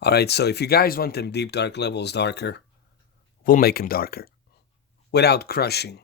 All right, so if you guys want them deep dark levels darker, we'll make them darker without crushing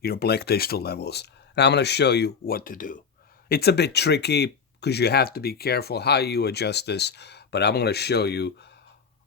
your black digital levels. And I'm going to show you what to do. It's a bit tricky because you have to be careful how you adjust this, but I'm going to show you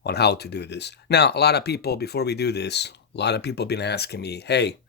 on how to do this. Now, a lot of people, before we do this, a lot of people have been asking me, hey,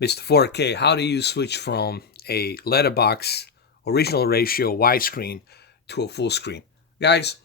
Mr. 4K, how do you switch from a letterbox original ratio widescreen to a full screen? Guys,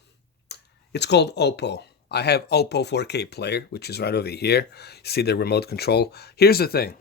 it's called Oppo. I have Oppo 4K player, which is right over here. You see the remote control. Here's the thing.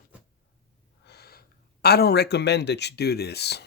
I don't recommend that you do this.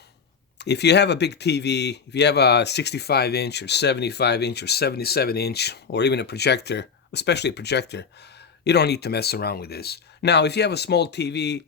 If you have a big TV, if you have a 65 inch or 75 inch or 77 inch, or even a projector, especially a projector, you don't need to mess around with this. Now, if you have a small TV,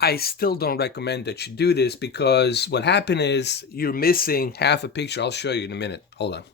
I still don't recommend that you do this because what happened is you're missing half a picture. I'll show you in a minute. Hold on.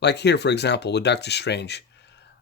Like here, for example, with Doctor Strange.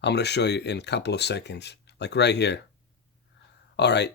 I'm going to show you in a couple of seconds. Like right here. All right.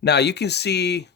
Now you can see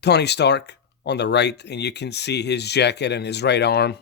Tony Stark on the right, and you can see his jacket and his right arm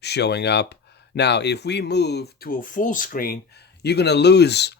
showing up. Now, if we move to a full screen, you're going to lose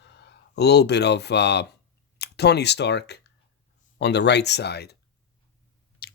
a little bit of Tony Stark on the right side.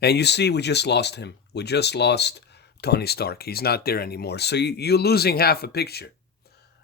And you see, we just lost him. We just lost Tony Stark. He's not there anymore. So you're losing half a picture.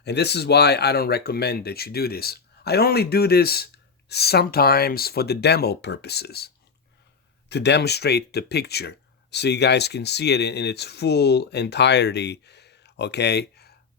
And this is why I don't recommend that you do this. I only do this sometimes for the demo purposes, to demonstrate the picture so you guys can see it in its full entirety, okay,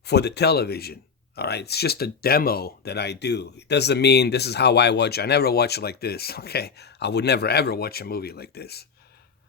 for the television. All right, it's just a demo that I do. It doesn't mean this is how I watch. I never watch it like this, okay? I would never ever watch a movie like this.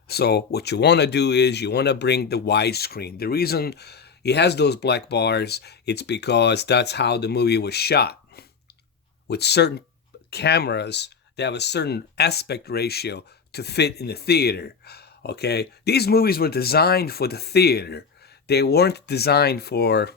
So what you want to do is you want to bring the widescreen. The reason it has those black bars, it's because that's how the movie was shot. With certain cameras, they have a certain aspect ratio to fit in the theater, okay? These movies were designed for the theater. They weren't designed for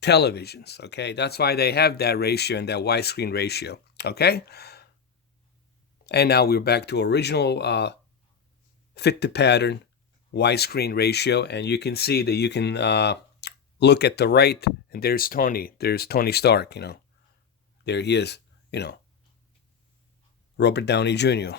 televisions, okay? That's why they have that ratio and that widescreen ratio, okay? And now we're back to original fit the pattern widescreen ratio, and you can see that you can look at the right, and there's Tony Stark, you know. There he is, you know. Robert Downey Jr.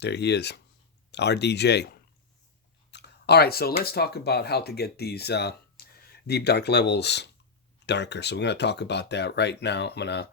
There he is, RDJ. All right, so let's talk about how to get these deep dark levels darker. So we're going to talk about that right now. I'm going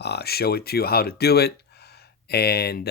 to show it to you how to do it. And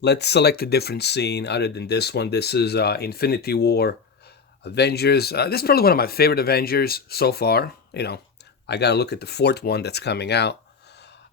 let's select a different scene other than this one. This is Infinity War Avengers. This is probably one of my favorite Avengers so far. You know, I got to look at the fourth one that's coming out.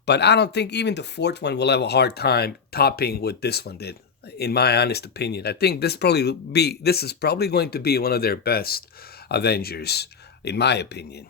But I don't think even the fourth one will have a hard time topping what this one did, in my honest opinion. I think this is probably going to be one of their best Avengers, in my opinion.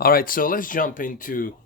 All right, so let's jump into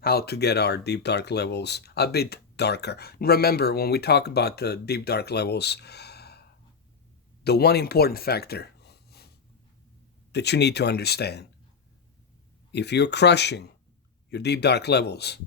how to get our deep dark levels a bit darker. Remember, when we talk about the deep dark levels, the one important factor that you need to understand, if you're crushing your deep dark levels,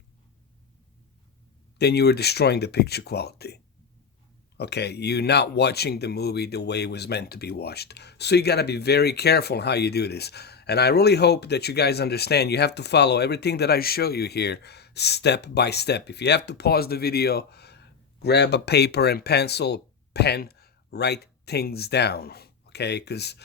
then you are destroying the picture quality. Okay, you're not watching the movie the way it was meant to be watched. So you got to be very careful on how you do this. And I really hope that you guys understand you have to follow everything that I show you here step by step. If you have to pause the video, grab a paper and pencil, pen, write things down. Okay, because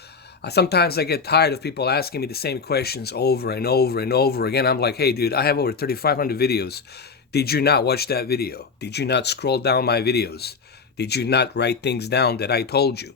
sometimes I get tired of people asking me the same questions over and over and over again. I'm like, hey, dude, I have over 3,500 videos. Did you not watch that video? Did you not scroll down my videos? Did you not write things down that I told you?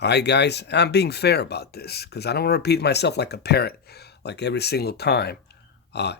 All right, guys, I'm being fair about this because I don't want to repeat myself like a parrot, like every single time.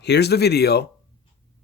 Here's the video.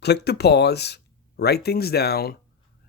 Click the pause. Write things down.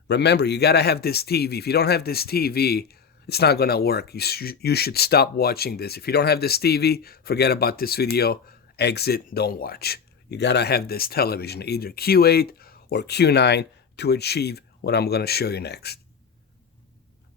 Remember, you got to have this TV. If you don't have this TV, it's not going to work. You should stop watching this. If you don't have this TV, forget about this video. Exit, don't watch. You got to have this television, either Q8 or Q9, to achieve what I'm going to show you next.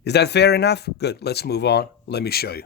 Is that fair enough? Good. Let's move on. Let me show you.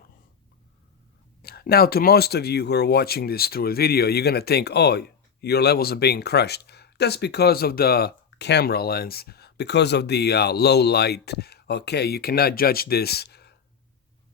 Now, to most of you who are watching this through a video, you're going to think, oh, your levels are being crushed. That's because of the camera lens, because of the low light. Okay, you cannot judge this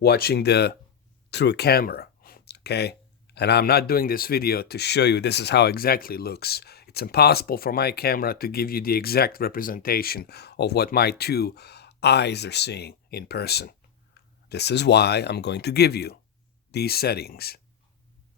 watching the through a camera, okay? And I'm not doing this video to show you this is how exactly it looks. It's impossible for my camera to give you the exact representation of what my two eyes are seeing in person. This is why I'm going to give you these settings,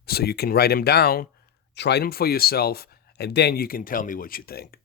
so you can write them down, try them for yourself, and then you can tell me what you think.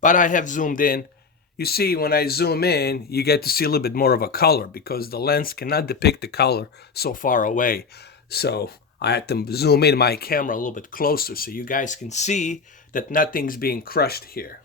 But I have zoomed in. You see, when I zoom in, you get to see a little bit more of a color because the lens cannot depict the color so far away. So I had to zoom in my camera a little bit closer so you guys can see that nothing's being crushed here.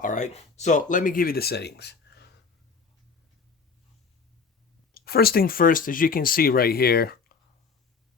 All right, so let me give you the settings. First thing first, as you can see right here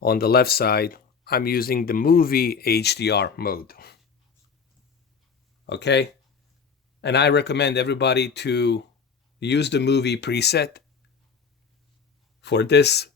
on the left side, I'm using the movie HDR mode. Okay, and I recommend everybody to use the movie preset for this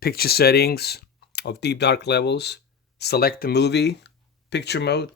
picture settings of deep dark levels. Select the movie picture mode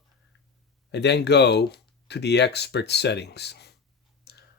and then go to the expert settings.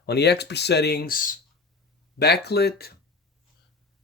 On the expert settings, backlit,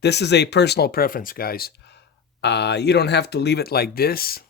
this is a personal preference, guys. You don't have to leave it like this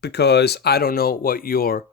because I don't know what your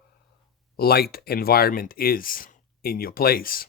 light environment is in your place.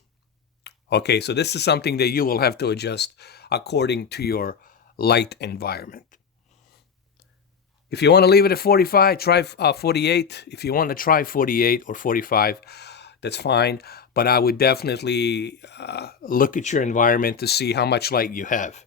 Okay, so this is something that you will have to adjust according to your light environment. If you want to leave it at 45, try 48. If you want to try 48 or 45, that's fine. But I would definitely look at your environment to see how much light you have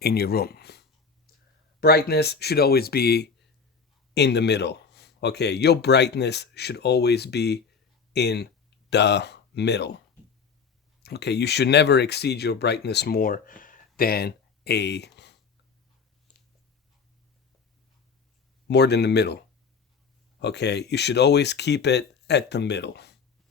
in your room. Brightness should always be in the middle. Okay, your brightness should always be in the middle. Okay, you should never exceed your brightness more than the middle. Okay, you should always keep it at the middle.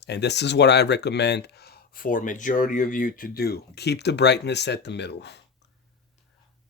And this is what I recommend for majority of you to do. Keep the brightness at the middle.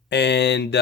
And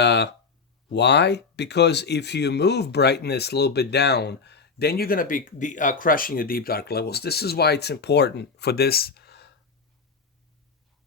why? Because if you move brightness a little bit down, then you're going to be crushing your deep dark levels. This is why it's important for this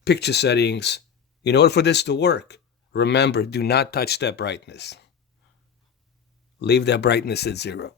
picture settings. In order for this to work, remember, do not touch that brightness. Leave that brightness at 0.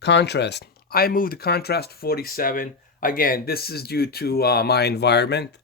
Contrast. I moved the contrast to 47. Again, this is due to my environment.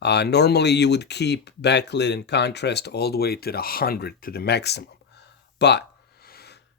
Normally, you would keep backlit and contrast all the way to the 100, to the maximum. But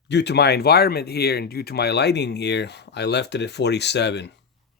due to my environment here and due to my lighting here, I left it at 47.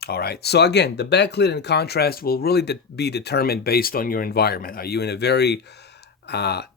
All right. So again, the backlit and contrast will really be determined based on your environment. Are you in a very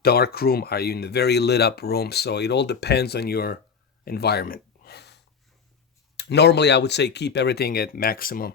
dark room? Are you in a very lit up room? So it all depends on your environment. Normally, I would say keep everything at maximum.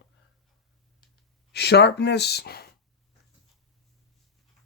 Sharpness.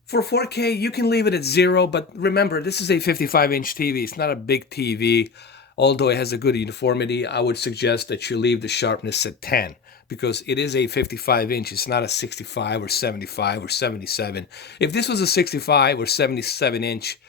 For 4K, you can leave it at 0, but remember, this is a 55-inch TV. It's not a big TV. Although it has a good uniformity, I would suggest that you leave the sharpness at 10 because it is a 55-inch. It's not a 65 or 75 or 77. If this was a 65 or 77-inch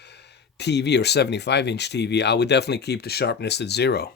TV or 75-inch TV, I would definitely keep the sharpness at 0.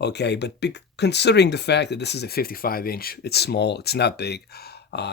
Okay, but considering the fact that this is a 55-inch, it's small, it's not big,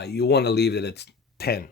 you want to leave it at 10.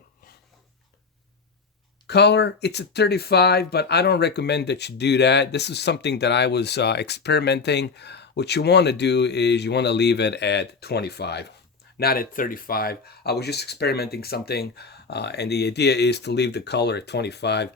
Color, it's a 35, but I don't recommend that you do that. This is something that I was experimenting. What you want to do is you want to leave it at 25, not at 35. I was just experimenting something, and the idea is to leave the color at 25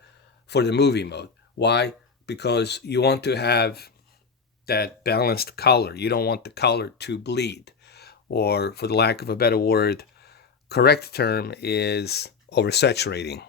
for the movie mode. Why? Because you want to have that balanced color. You don't want the color to bleed, or for the lack of a better word, correct term is oversaturating.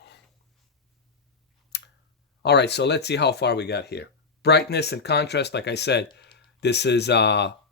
All right, so let's see how far we got here. Brightness and contrast, like I said, this is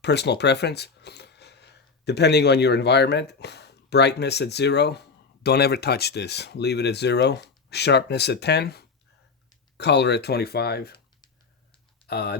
personal preference. Depending on your environment, brightness at 0. Don't ever touch this. Leave it at 0. Sharpness at 10. Color at 25.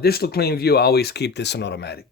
Digital clean view, I always keep this on automatic.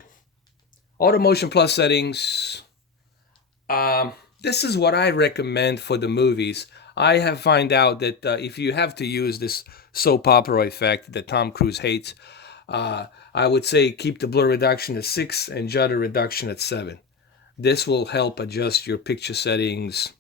Auto motion plus settings. This is what I recommend for the movies. I have found out that if you have to use this soap opera effect that Tom Cruise hates, I would say keep the blur reduction at 6 and shutter reduction at 7. This will help adjust your picture settings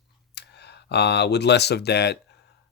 with less of that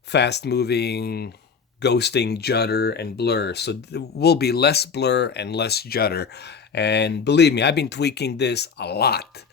fast moving, ghosting, judder, and blur. So there will be less blur and less judder. And believe me, I've been tweaking this a lot.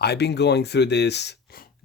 I've been going through this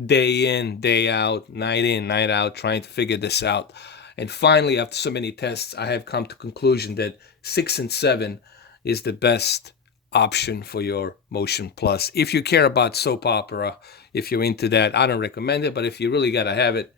day in, day out, night in, night out, trying to figure this out. And finally, after so many tests, I have come to the conclusion that 6 and 7 is the best option for your Motion Plus. If you care about soap opera, if you're into that, I don't recommend it. But if you really got to have it,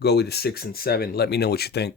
go with the 6 and 7. Let me know what you think.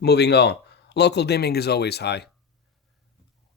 Moving on. Local dimming is always high.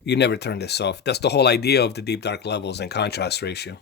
You never turn this off. That's the whole idea of the deep dark levels and contrast ratio.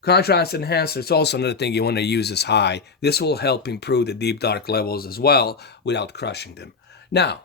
Contrast enhancer is also another thing you want to use is high. This will help improve the deep dark levels as well without crushing them. Now,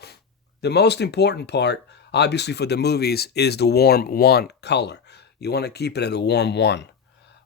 the most important part, obviously for the movies, is the warm 1 color. You want to keep it at a warm 1.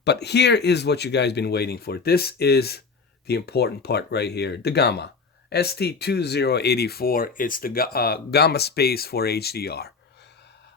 But here is what you guys been waiting for. This is the important part right here, the gamma. ST2084, it's the gamma space for HDR.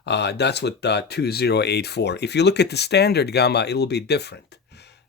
That's what 2084. If you look at the standard gamma, it will be different.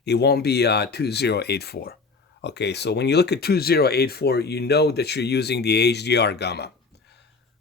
It won't be 2084. Okay, so when you look at 2084, you know that you're using the HDR gamma.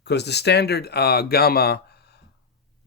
Because the standard gamma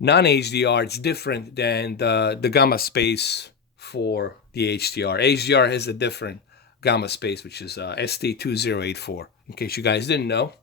non-HDR is different than the gamma space for the HDR. HDR has a different gamma space, which is ST2084, in case you guys didn't know.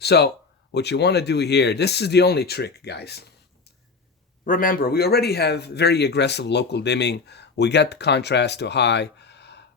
So what you want to do here, this is the only trick, guys. Remember, we already have very aggressive local dimming. We got the contrast to high,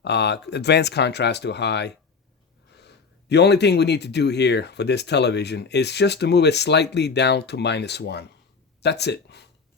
advanced contrast to high. The only thing we need to do here for this television is just to move it slightly down to -1. That's it.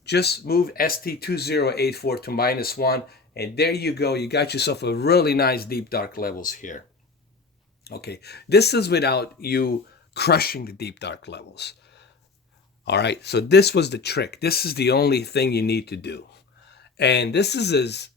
Just move ST2084 to -1, and there you go. You got yourself a really nice deep dark levels here. Okay, this is without you crushing the deep dark levels. All right, so this was the trick. This is the only thing you need to do. And this is as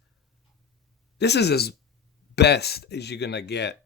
best as you're gonna get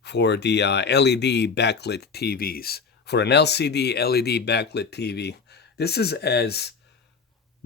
for the LED backlit TVs. For an LCD LED backlit TV, this is as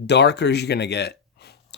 darker as you're gonna get.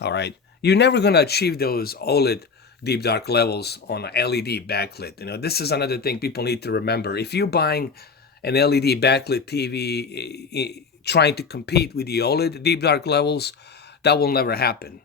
All right, you're never gonna achieve those OLED deep dark levels on an LED backlit. You know, this is another thing people need to remember. If you're buying an LED backlit TV trying to compete with the OLED deep dark levels, that will never happen.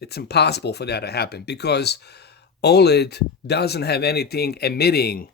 It's impossible for that to happen because OLED doesn't have anything emitting.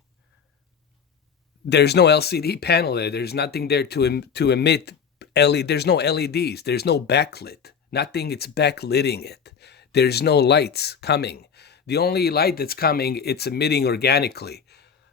There's no LCD panel there. There's nothing there to emit LED. There's no LEDs. There's no backlit. Nothing. It's backlighting it. There's no lights coming. The only light that's coming, it's emitting organically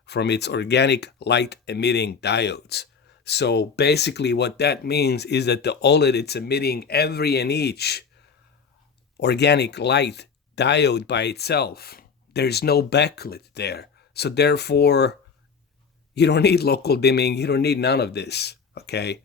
from its organic light emitting diodes. So basically what that means is that the OLED, it's emitting every and each organic light diode by itself. There's no backlit there. So therefore, you don't need local dimming. You don't need none of this, okay?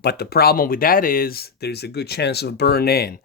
But the problem with that is there's a good chance of burn-in,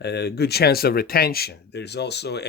a good chance of retention. There's also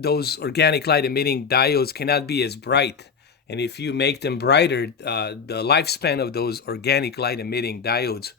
those organic light emitting diodes cannot be as bright. And if you make them brighter, the lifespan of those organic light emitting diodes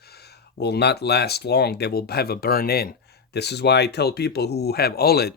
will not last long. They will have a burn-in. This is why I tell people who have OLED,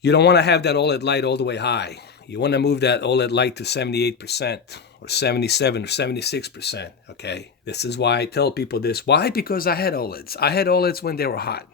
you don't want to have that OLED light all the way high. You want to move that OLED light to 78% or 77 or 76%, okay? This is why I tell people this. Why? Because I had OLEDs. I had OLEDs when they were hot.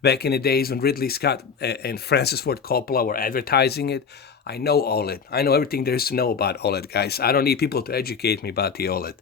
Back in the days when Ridley Scott and Francis Ford Coppola were advertising it, I know OLED. I know everything there is to know about OLED, guys. I don't need people to educate me about the OLED.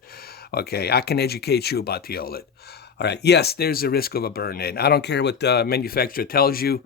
Okay, I can educate you about the OLED. All right, yes, there's a risk of a burn-in. I don't care what the manufacturer tells you.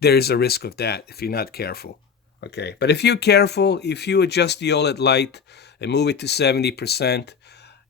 There's a risk of that if you're not careful. Okay, but if you're careful, if you adjust the OLED light and move it to 70%,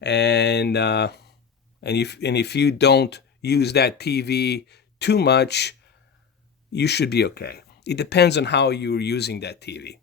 and if you don't use that TV too much, you should be okay. It depends on how you're using that TV.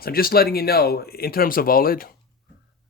So I'm just letting you know, in terms of OLED,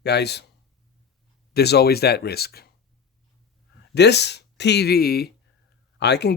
guys, there's always that risk. This TV, I can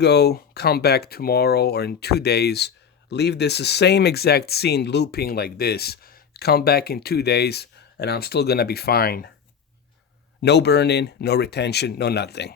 come back tomorrow or in 2 days, leave this the same exact scene looping like this, come back in 2 days, and I'm still gonna be fine. No burn-in, no retention, no nothing.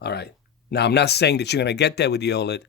All right. Now, I'm not saying that you're going to get that with the OLED,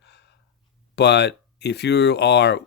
but if you are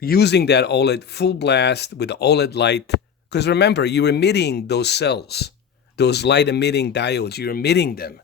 using that OLED full blast with the OLED light, because remember, you're emitting those cells, those light emitting diodes, you're emitting them.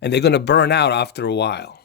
And they're going to burn out after a while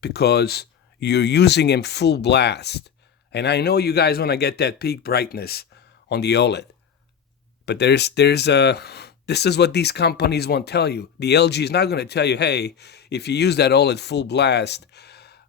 because you're using them full blast. And I know you guys want to get that peak brightness on the OLED, but this is what these companies won't tell you. The LG is not going to tell you, hey, if you use that OLED full blast,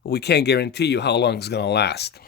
we can't guarantee you how long it's going to last.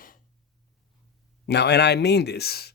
Now, and I mean this,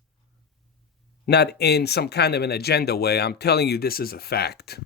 not in some kind of an agenda way. I'm telling you this is a fact.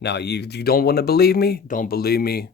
Now, you don't want to believe me? Don't believe me.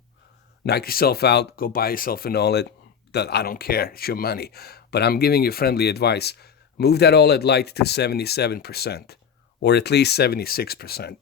Knock yourself out. Go buy yourself an OLED. I don't care. It's your money. But I'm giving you friendly advice. Move that OLED light to 77%, or at least 76%.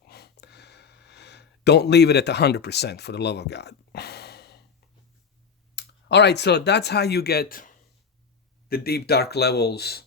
Don't leave it at 100%, for the love of God. All right, so that's how you get the deep dark levels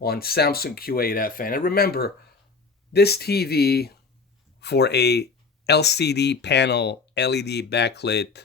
on Samsung Q8fn. And remember, this TV for a LCD panel, LED backlit,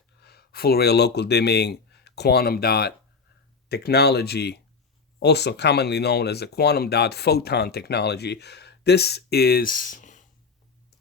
full rail local dimming, quantum dot technology, also commonly known as the quantum dot photon technology. This is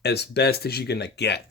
as best as you're gonna get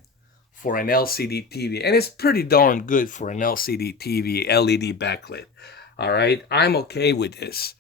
for an LCD TV, and it's pretty darn good for an LCD TV, LED backlit. All right, I'm okay with this.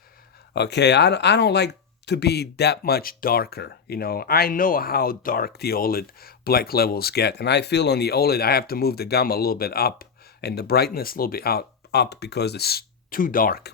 Okay, I don't like to be that much darker. You know, I know how dark the OLED black levels get, and I feel on the OLED I have to move the gamma a little bit up and the brightness a little bit up because it's too dark.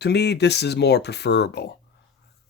To me, this is more preferable.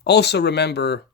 Also remember,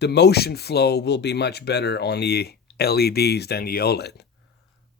the motion flow will be much better on the LEDs than the OLED.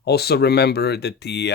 Also remember that the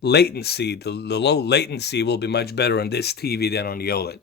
latency, the low latency will be much better on this TV than on the OLED.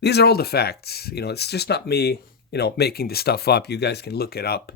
These are all the facts. You know, it's just not me, making this stuff up. You guys can look it up.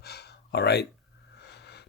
All right.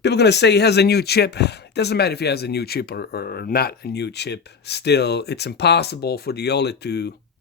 People are going to say he has a new chip. It doesn't matter if he has a new chip or not a new chip. Still, it's impossible for the OLED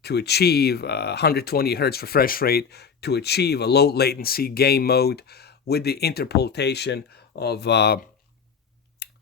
to achieve 120 hertz refresh rate, to achieve a low latency game mode with the interpolation of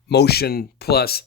motion plus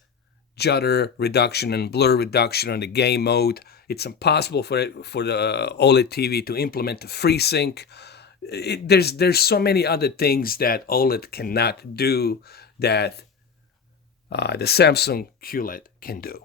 judder reduction and blur reduction on the game mode. It's impossible for the OLED TV to implement the FreeSync. There's so many other things that OLED cannot do that the Samsung QLED can do.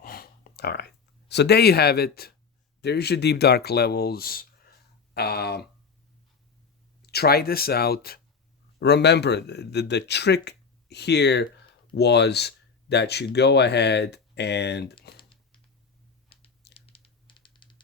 All right. So there you have it. There's your deep dark levels. Try this out. Remember, the trick here was that you go ahead and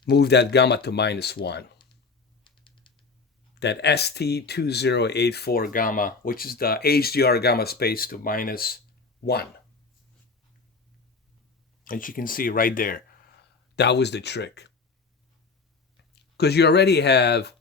move that gamma to -1. That ST2084 gamma, which is the HDR gamma space, to -1. As you can see right there, that was the trick. Because you already have,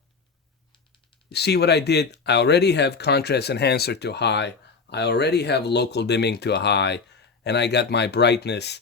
see what I did? I already have contrast enhancer to high. I already have local dimming to high. And I got my brightness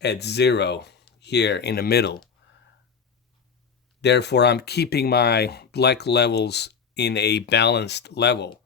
at 0 here in the middle. Therefore, I'm keeping my black levels in a balanced level.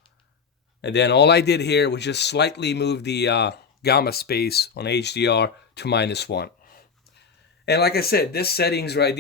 And then all I did here was just slightly move the gamma space on HDR to -1. And like I said, these settings right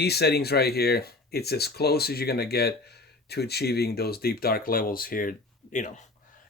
here, it's as close as you're going to get to achieving those deep dark levels here.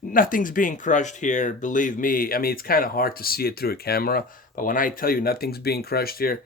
Nothing's being crushed here, believe me. I mean, it's kind of hard to see it through a camera, but when I tell you nothing's being crushed here,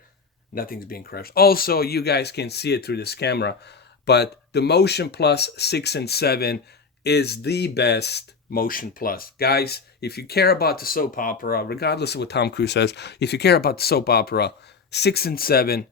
nothing's being crushed. Also, you guys can see it through this camera, but the Motion Plus 6 and 7 is the best Motion Plus. Guys, if you care about the soap opera, regardless of what Tom Cruise says, if you care about the soap opera, 6 and 7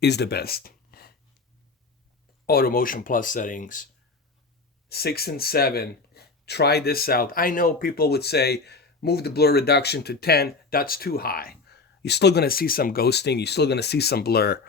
is the best. Auto Motion Plus settings, 6 and 7. Try this out. I know people would say, move the blur reduction to 10. That's too high. You're still going to see some ghosting. You're still going to see some blur.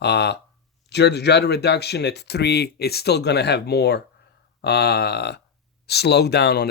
Judder reduction at 3. It's still going to have more slow down on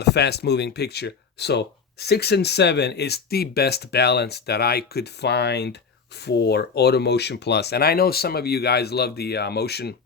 the fast moving picture. So 6 and 7 is the best balance that I could find for Auto Motion Plus. And I know some of you guys love the motion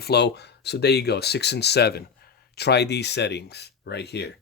flow. So there you go, 6 and 7. try these settings right here.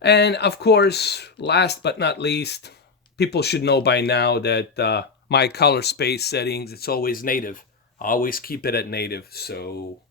And of course, last but not least, people should know by now that my color space settings, it's always native. I always keep it at native. So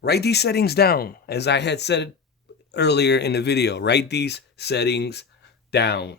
write these settings down. As I had said earlier in the video, write these settings down.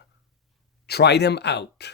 Try them out.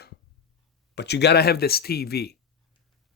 But you got to have this TV.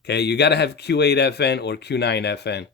Okay, you got to have Q8fn or Q9FN.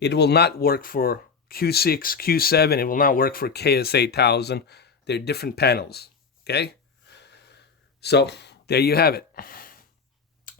It will not work for Q6, Q7. It will not work for KS8000. They're different panels. Okay? So, there you have it.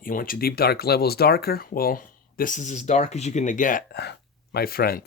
You want your deep dark levels darker? Well, this is as dark as you're going to get, my friend.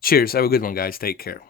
Cheers. Have a good one, guys. Take care.